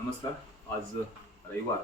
नमस्कार. आज रविवार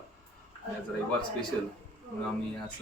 आज रविवार स्पेशल म्हणून आम्ही आज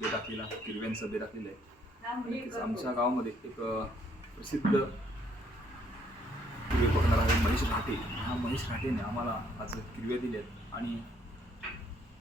बेट टाकलेला किरव्यांचं बेट टाकलेलं आहे. आमच्या गावामध्ये एक प्रसिद्ध किरवे पकडणारा आहे महेश राठे. ह्या महेश राठेने आम्हाला आज किरव्या दिल्यात आणि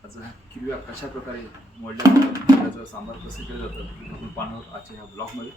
आज किरव्या कशा प्रकारे मोडल्या जातात, किरव्याचं सांबार कसं केलं जातं आपण पाहणार आजच्या ह्या ब्लॉगमध्ये.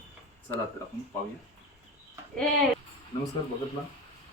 चला तर आपण पाहूया. नमस्कार. बघत ना,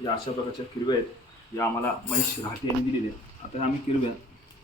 या अशा प्रकारच्या किरव्या आहेत. या आम्हाला महेश राठे यांनी दिलेले आहेत. आता आम्ही किरव्या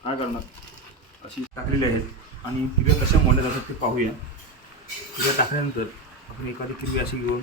काय करणार अशी टाकलेली आहेत आणि किरव्या कशा मोडल्या जातात ते पाहूया. किरव्या टाकल्यानंतर आपण एखादी किरवी अशी घेऊन,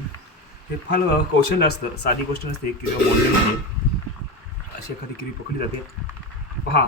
हे फार कौशल्य असतं, साधी गोष्ट नसते किरव्या मोडणे म्हणजे. अशी एखादी किरवी पकडली जाते. पहा,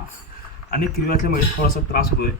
अनेक किरव्या असल्यामुळे थोडासा त्रास होतो आहे.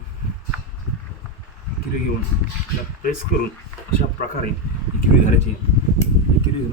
किरवी घेऊन त्याला प्रेस करून अशा प्रकारे ही किरवी धरायची. ही किरवी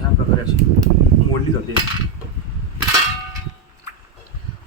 ह्या प्रकारे अशी मोडली जाते.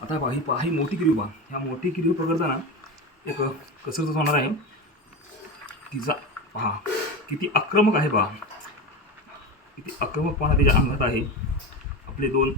आता पहा ही मोठी किरवी पहा. ह्या मोठी किरवी पकडताना एक कसरतच होणार आहे. तिचा पहा किती आक्रमक आहे. पहा किती आक्रमकपणा तिच्या अंगात आहे. आपले दोन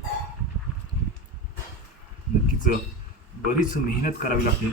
नक्कीच बरीच मेहनत करावी लागते.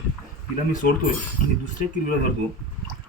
तिला मी सोडतोय आणि दुसऱ्या किरवीला धरतो.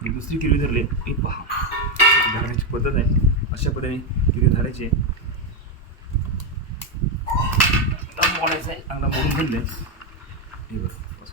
आणि दुसरी किरवी धरले ही पहा धरण्याची पद्धत आहे. अशा पद्धतीने किरवी धरायची. मोडायचं आहे, चांगला मोडून घेतले. हे बरं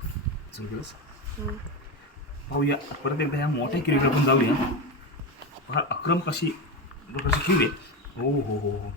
सुरू केलंस. पाहूया परत एकदा ह्या मोठ्या किरवीला आपण जाऊया. फार अक्रम कशी किरवी. हो हो हो हो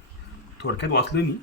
थोडक्यात वाचलोय मी.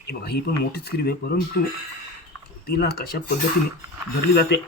हे बघा, ही पण मोठीच किरवी आहे, परंतु तिला कशा पद्धतीने धरली जाते.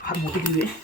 फार मोठी किरवी आहे.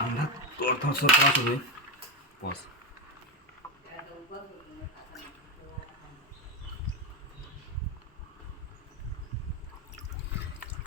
अंगात थोडासा त्रास होतोय. बस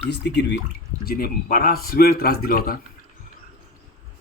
हीच ती किरवी जिने बराच वेळ त्रास दिला होता.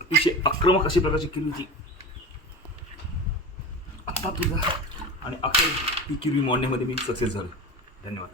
अतिशय आक्रमक अशी प्रकारची किरवी ती. आत्ता तुझा आणि अखेर ती किरवी मोडण्यामध्ये मी सक्सेस झालो. धन्यवाद.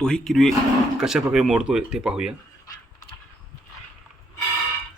तोही किरवी कशा प्रकारे मोडतोय ते पाहूया.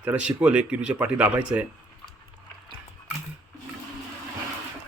त्याला शिकवले किरवीच्या पाठी दाबायचं आहे.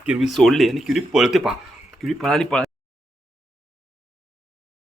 किरवी सोडली आणि किरवी पळते. पहा किरवी पळाली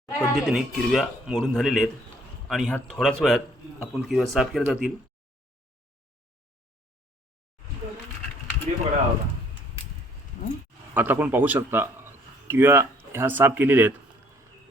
पद्धतीने किरव्या मोडून झालेल्या आहेत आणि ह्या थोड्याच वेळात आपण किरव्या साफ केल्या जातील. आता आपण पाहू शकता किरव्या ह्या साफ केलेल्या आहेत.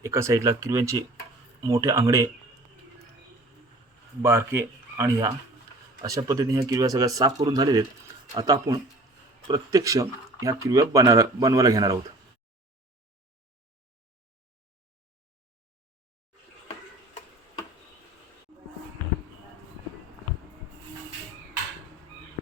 एका साईडला किरव्यांचे मोठे आंगडे, बारके आणि ह्या अशा पद्धतीने ह्या किरव्या सगळ्या साफ करून झालेल्या आहेत. आता आपण प्रत्यक्ष ह्या किरव्या बनवायला घेणार आहोत.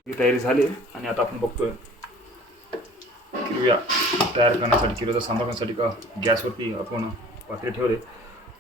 ही तयारी झाली आणि आता आपण बघतोय किरव्या तयार करण्यासाठी, किरव्याचा सांबार करण्यासाठी का गॅसवरती आपण पातेले ठेवले.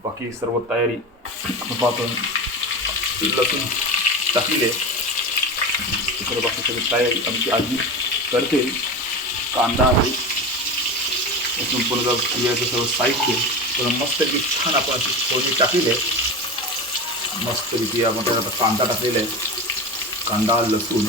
बाकी सर्व तयारी आपण पाहतो. लसूण टाकलेले, इकडे बाकी सगळी तयारी आमची आजी करते. कांदा आहे, लसूण पण किरव्याचं सर्व साहित्य तर मस्तपैकी छान आपण अशी फोडणी टाकलेली आहे. मस्तपैकी आपण त्यात आता कांदा टाकलेला आहे. कांदा, लसूण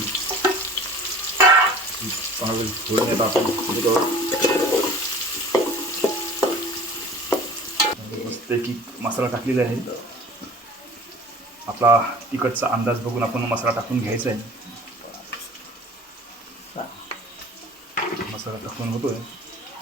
फोडण्यात आपण मस्तपैकी मसाला टाकलेला आहे. आपला तिखटचा अंदाज बघून आपण मसाला टाकून घ्यायचा आहे. मसाला टाकून होतोय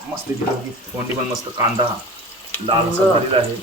मस्त. तिखट फोडणी पण मस्त. कांदा लाल असा झालेला आहे.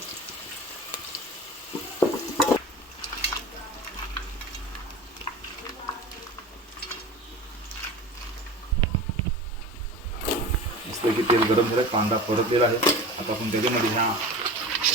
मस्तपैकी तेल गरम झालं, कांदा परतलेला आहे. आता आपण त्याच्यामध्ये ह्या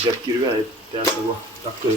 ज्या किरव्या आहेत त्या सर्व टाकतोय.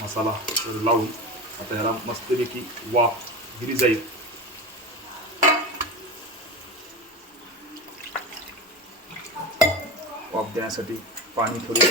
मसाला लावून आता ह्याला मस्तपैकी वाफ दिली जाईल. वाफ देण्यासाठी पाणी थोडी.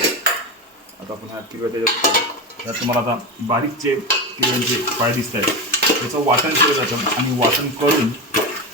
आता आपण ह्या किरव्या त्याच्यात तुम्हाला आता बारीकचे किरव्यांचे पाय दिसत आहेत. त्याचं वाटण केलं जातं आणि वाटण करून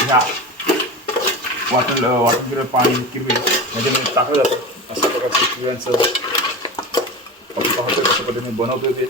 ह्या वाटण केलेलं पाणी किरवे ह्याच्यामध्ये टाकलं जातं. अशा प्रकारचं किरव्यांचं आपण पाहतो कशा पद्धतीने बनवतो ते.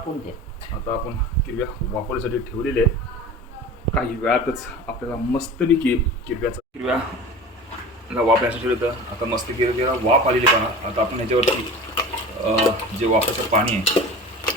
टाकून दे. आता आपण किरव्या वापरण्यासाठी ठेवलेले आहे. काही वेळातच आपल्याला मस्तपैकी किरव्याला वापरण्यासाठी ठेवलं होतं. आता मस्त किरव्याला वाफ आलेली पहा. आता आपण ह्याच्यावरती जे वाफाचं पाणी आहे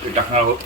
ते टाकणार आहोत.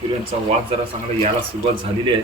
किरव्यांचा वाफ जरा चांगला यायला सुरुवात झालेली आहे.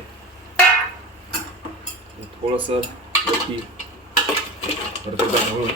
थोडंसं वरती घालून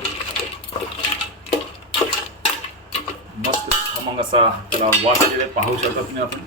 मस्त खमंग असा त्याला वास आलेला आहे. पाहू शकता तुम्ही आपण.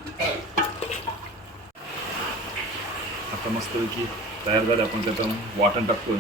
आता मस्तपैकी तयार झाले. आपण त्याचं वाटण टाकतोय.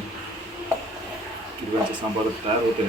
किरव्यांचा सांबार तयार होतोय.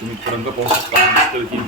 तुम्ही रंग पाहू शकता. मस्तपैकी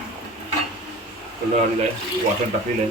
कलर आलेला आहे. वाटण टाकलेलं आहे.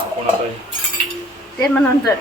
आपण आता ते म्हणून तर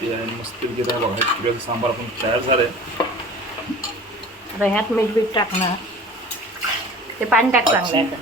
ते मस्तपैकी बघा किरव्याचा सांबार आपण तयार झालंय. ह्यात मीठ बीठ टाकणार. ते पाणी टाक चांगलं.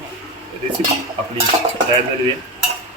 रेसिपी आपली तयार झालेली आहे.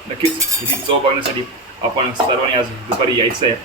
नक्कीच हिची चव बघण्यासाठी आपण सर्वांनी आज दुपारी यायचं आहे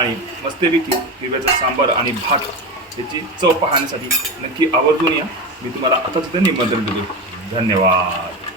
आणि मस्तपैकी किरव्याचा सांबार आणि भात याची चव पाहण्यासाठी नक्की आवर्जून या. मी तुम्हाला आताच निमंत्रण देतो. धन्यवाद.